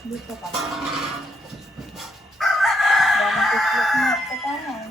Dito ka. Dami tislok mo sa tanay.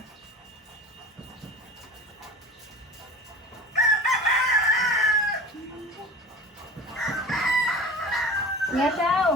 Kuya Shaw.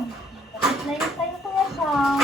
Tapos na yun sa'yo, Kuya Shaw.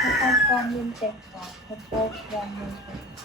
Support from yung text mo. Support from yung text.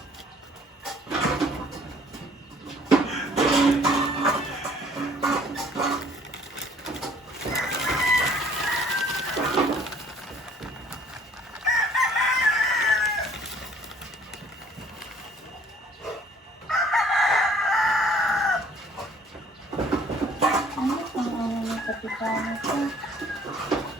Ano kung ano yung kapitano ko?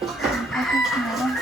Ang kapit na rin.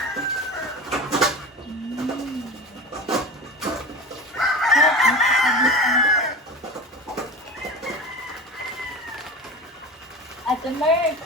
At Merk,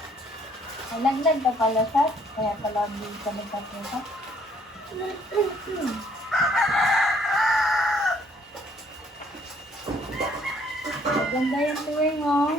nalagdag ka pala sa, kaya pala hindi ka nagkakita. Maganda yung tuwing, oh.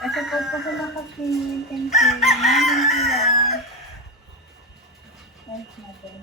Kasi po sila kasi, thank you. Maraming sila. Thanks natin.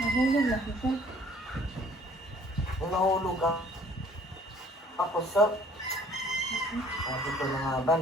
Nahulog na si Sir. Kung nahulog ako, sir. Sabi ko na nga ba,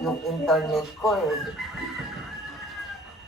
yung internet ko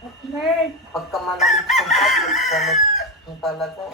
At Merk, pagka malamig sa budget, ganit yung talaga.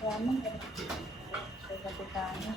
yaman ka. Kay kapitano.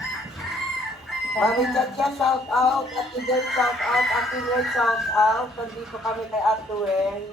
Mami Chacha, shout out. Ate Del, shout out. Ate Wel, shout out. Nandito kami kay Ate Wel.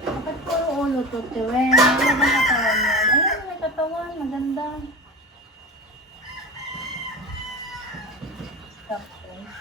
Bakit puro ulo to, Tiwen? Ano ba katawan yan? Ayun, may katawan. Maganda. Stop, guys.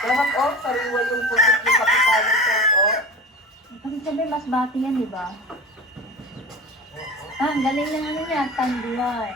Dapat sariwa yung pusit ni Kapitano, sir, Kasi sabi, mas bati yan, di ba? Ah, ang galing ng ano niya, tanduay.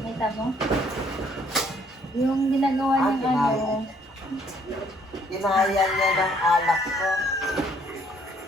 Nakita mo? Yung ginagawa niyang ano, Kinaya niya ng alak ko.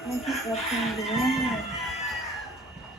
nag-keep yung ganyan.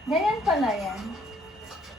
Ganyan pala yan.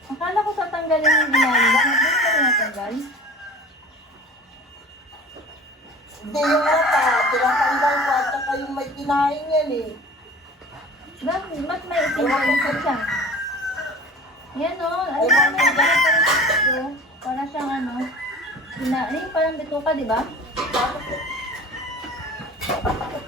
Akala ko tatanggalin yung ilalim. Bakit doon ka rin natanggal? Hindi yung mata, tinatanggal ko at saka yung may kinain yan eh. Ba't may itim ka yung siya? Yan o. Alam mo na yung ito. Para siyang ano. Parang bituka, di ba?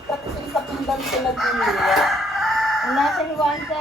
Kasi sa pinggan ko nag-iiya. Wala sa hiwaan sa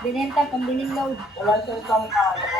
binenta, pambiling load. Wala siyang sangkalan.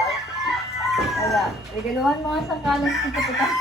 Wala. Regaluhan mo nga sa kalas si Kapitan.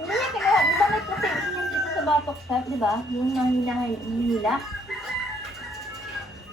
Hindi niya kaya, di ba may protection yan dito sa batok set, di ba? Yung nahila.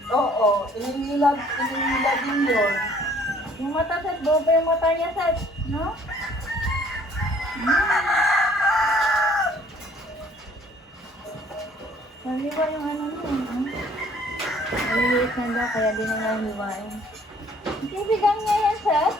Oo, ininila din yun. Yung mata set, boba yung mata niya set. No? Sariwa yung ano niya. Maliliit na daw, kaya di na nahiwain. Sisigang niya yan, set?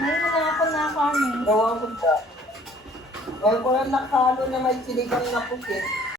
Ngayon na ako nakakanin. Gawa ko siya. Ngayon ko lang nakalo na may siligang na pusit.